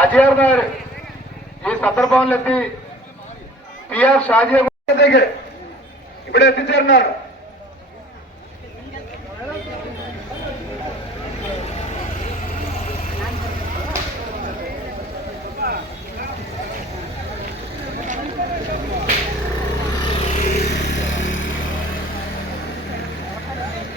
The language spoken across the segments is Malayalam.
അജിയാർ നായർ ഈ സന്ദർഭങ്ങളിലെത്തി PR ഷാജിയെ ഇവിടെ എത്തിച്ചേർന്നാണ്.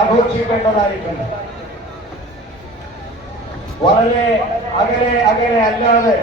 ആഘോഷിക്കേണ്ടതായിട്ടുണ്ട്. വളരെ അകലെ അകലെ അല്ലാതെ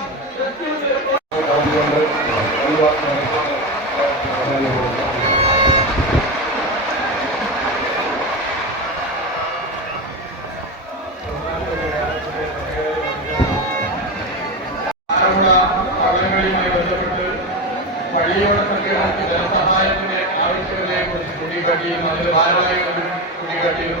ധനസഹായത്തിന്റെ ആവശ്യകതയെക്കുറിച്ച് കൂടിക്കാട്ടിയും അതിന്റെ ഭാരവാഹികളും കൂടിക്കാട്ടിയും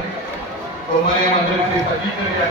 ബഹുമാനിയ മന്ത്രി ശ്രീ സജി ചെറിയാൻ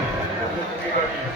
കൂടിക്കാട്ടിയും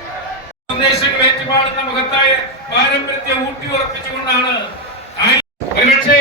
സന്ദേശങ്ങൾ ഏറ്റുപാടുന്ന മഹത്തായ പാരമ്പര്യത്തെ ഊട്ടിയുറപ്പിച്ചുകൊണ്ടാണ് ഒരുപക്ഷെ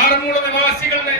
ആറന്മുള നിവാസികളുടെ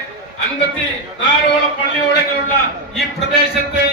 54ഓളം പള്ളിയോടങ്ങളുള്ള ഈ പ്രദേശത്ത്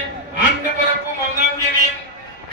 ആണ്ടുപിറപ്പും 1-ാം തീയതിയും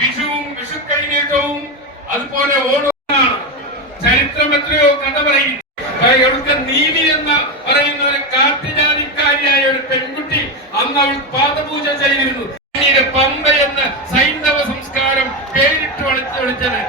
വിഷുവും വിഷുക്കൈനീട്ടവും അതുപോലെ ഓണമാണ്. ചരിത്രം എത്രയോ കഥ പറയും. അവിടുത്തെ നീതി എന്ന് പറയുന്ന ഒരു കാട്ടുജാതിക്കാരിയായ ഒരു പെൺകുട്ടി അന്ന് അവൾ പാദപൂജ ചെയ്തിരുന്നു. പിന്നീട് പമ്പ എന്ന് സൈന്ധവ സംസ്കാരം പേരിട്ട് വിളിച്ചത്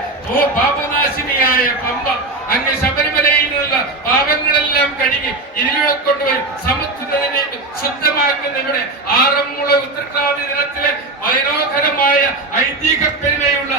പാപനാശിനിയായ പമ്പ അങ്ങ് ശബരിമലയിൽ നിന്നുള്ള പാപങ്ങളെല്ലാം കഴുകി ഇതിലൂടെ കൊണ്ടുപോയി സമുദ്രത്തിനെ ശുദ്ധമാക്കുന്നതിലൂടെ ആറന്മുള ഉത്രട്ടാതി ദിനത്തിലെ മനോഹരമായ ഐതിഹ്യ പെരുമയുള്ള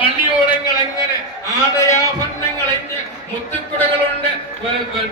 പള്ളിയോടങ്ങൾ എങ്ങനെ ആടയാഭരണങ്ങൾ എഞ്ഞ് മുത്തുക്കുടകളുണ്ട്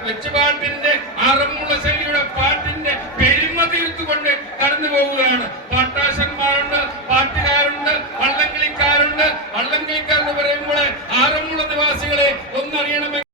വെച്ചുപാട്ടിന്റെ ആറന്മുള ശൈലിയുടെ പാട്ടിന്റെ പെരുമ തീർത്തുകൊണ്ട് കടന്നു പോവുകയാണ്. പാട്ടാശന്മാരുണ്ട്, പാട്ടുകാരുണ്ട്, വള്ളംകളിക്കാരുണ്ട്. വള്ളംകളിക്കാർ എന്ന് പറയുമ്പോൾ ആറന്മുള നിവാസികളെ ഒന്നറിയണമെങ്കിൽ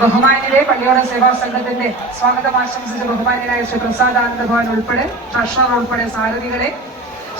ബഹുമാന്യരെ പള്ളിയോട സേവാ സംഘത്തിന്റെ സ്വാഗതം ആശംസിച്ച ബഹുമാന്യനായ ശ്രീ പ്രസാദ് ആനന്ദഭവൻ ഉൾപ്പെടെ ട്രഷറർ ഉൾപ്പെടെ സാരഥികളെ,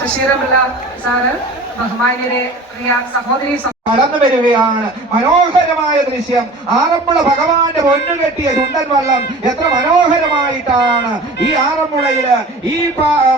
ശശീരപിള്ള സാറ്, ബഹുമാന്യരെ, പ്രിയ സഹോദരി കടന്നു വരികയാണ്. മനോഹരമായ ദൃശ്യം. ആറന്മുള ഭഗവാന്റെ പൊന്നുകെട്ടിയ ചുണ്ടൻ വള്ളം എത്ര മനോഹരമായിട്ടാണ് ഈ ആറന്മുളയില് ഈ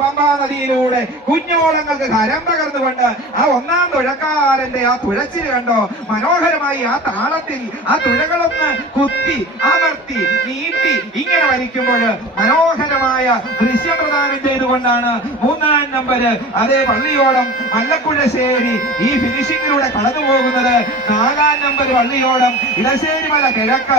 പമ്പാ നദിയിലൂടെ കുഞ്ഞോളങ്ങൾക്ക് കരം പകർന്നുകൊണ്ട് ആ 1-ാം തുഴക്കാരന്റെ ആ തുഴച്ചിൽ കണ്ടോ? മനോഹരമായി ആ താളത്തിൽ ആ തുഴകളൊന്ന് കുത്തി അമർത്തി നീട്ടി ഇങ്ങനെ വലിക്കുമ്പോൾ മനോഹരമായ ദൃശ്യം പ്രദാനം ചെയ്തുകൊണ്ടാണ് 3-ാം നമ്പര് അതേ പള്ളിയോടം മല്ലക്കുഴശ്ശേരി ഈ ഫിനിഷിങ്ങിലൂടെ കടന്നു പോകുന്നത്. 4-ാം നമ്പർ പള്ളിയോടം ഇടശ്ശേരിമല കിഴക്ക്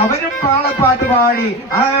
അവരും പാളപ്പാട്ട് പാടി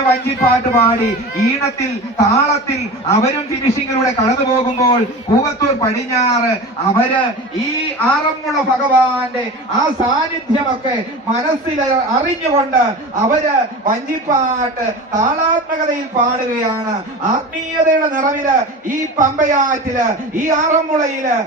വഞ്ചിപ്പാട്ട് പാടി ഈണത്തിൽ താളത്തിൽ അവരും ഫിനിഷിങ്ങിലൂടെ കടന്നു പോകുമ്പോൾ പൂവത്തൂർ പടിഞ്ഞാറ് അവര് ഈ ആറന്മുള ഭഗവാന്റെ ആ സാന്നിധ്യമൊക്കെ മനസ്സിൽ അറിഞ്ഞുകൊണ്ട് അവര് വഞ്ചിപ്പാട്ട് താളാത്മകതയിൽ പാടുകയാണ്. ആത്മീയതയുടെ നിറവില് ഈ പമ്പയാറ്റില് ഈ ആറന്മുളയില്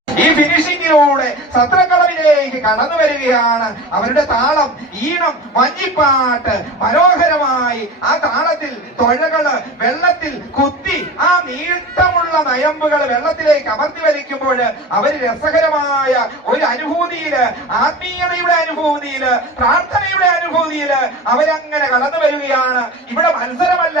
ഈ ഫിനിഷിങ്ങിലൂടെ സത്രക്കളവിലേക്ക് കടന്നു വരികയാണ്. അവരുടെ താളം ഈണം വഞ്ചിപ്പാട്ട് മനോഹരമായി ആ താളത്തിൽ തൊഴകള് വെള്ളത്തിൽ കുത്തി ആ നീട്ടമുള്ള നയമ്പുകൾ വെള്ളത്തിലേക്ക് അമർത്തി വലിക്കുമ്പോൾ അവര് രസകരമായ ഒരു അനുഭൂതിയില്, ആത്മീയതയുടെ അനുഭൂതിയില്, പ്രാർത്ഥനയുടെ അനുഭൂതിയില് അവരങ്ങനെ കടന്നു വരികയാണ്. ഇവിടെ മത്സരമല്ല,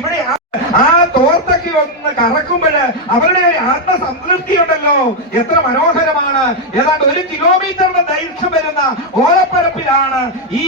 ഇവിടെ ആ തോർത്തൊക്കെ ഒന്ന് കറക്കുമ്പോൾ അവരുടെ ആത്മസംതൃപ്തി ഉണ്ടല്ലോ, എത്ര മനോഹരമാണ്. ഏതാണ്ട് 1 കിലോമീറ്ററിന്റെ ദൈർഘ്യം വരുന്ന ഓലപ്പരപ്പിലാണ് ഈ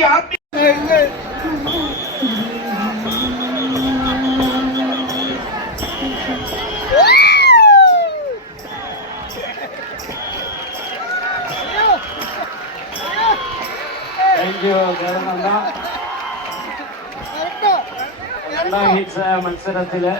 രണ്ടാം ഹിറ്റ്സ് മത്സരത്തില്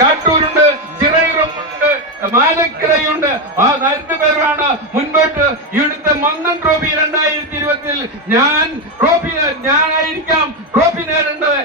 കാട്ടൂരുണ്ട്, ചിറയിറുണ്ട്, മാലക്കരയുണ്ട്. ആ 2 പേരാണ് മുൻപോട്ട്. ഇവിടുത്തെ മന്നം ട്രോഫി 2020 ഞാനായിരിക്കാം ട്രോഫി നേടേണ്ടത്.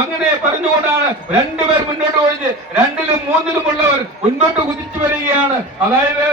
അങ്ങനെ പറഞ്ഞുകൊണ്ടാണ് 2 പേർ മുന്നോട്ട് പോയത്. 2ലും 3ലും ഉള്ളവർ മുൻപോട്ട് കുതിച്ചു വരികയാണ്. അതായത്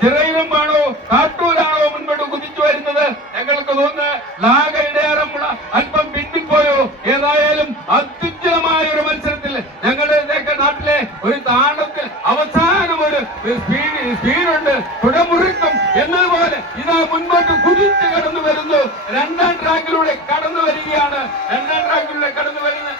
ചിറയിലുമാണോ കാട്ടൂരാണോ മുൻപോട്ട് കുതിച്ചു വരുന്നത്? ഞങ്ങൾക്ക് തോന്നുന്നത് ലാഗയിടേറമുള്ള അല്പം പിന്നിപ്പോയോ. ഏതായാലും അത്യുജ്വലമായ ഒരു മത്സരത്തിൽ ഞങ്ങളുടെ നാട്ടിലെ ഒരു താളത്തിൽ അവസാനം ഒരു സ്പീഡുണ്ട്, തുടമുറുക്കം എന്നതുപോലെ ഇതാ മുൻപോട്ട് കുതിച്ച് കടന്നു വരുന്നു. 2ാം ട്രാക്കിലൂടെ കടന്നു വരികയാണ്. 2ാം ട്രാക്കിലൂടെ കടന്നു വരുന്ന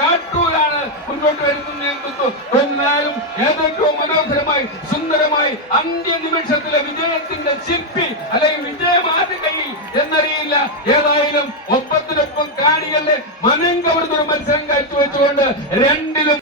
കാട്ടൂരാണ് മുൻപോട്ട് വരുന്നത്. എന്നാലും ഏതൊക്കെയോ മനോഹരമായി സുന്ദരമായി അന്ത്യനിമിഷ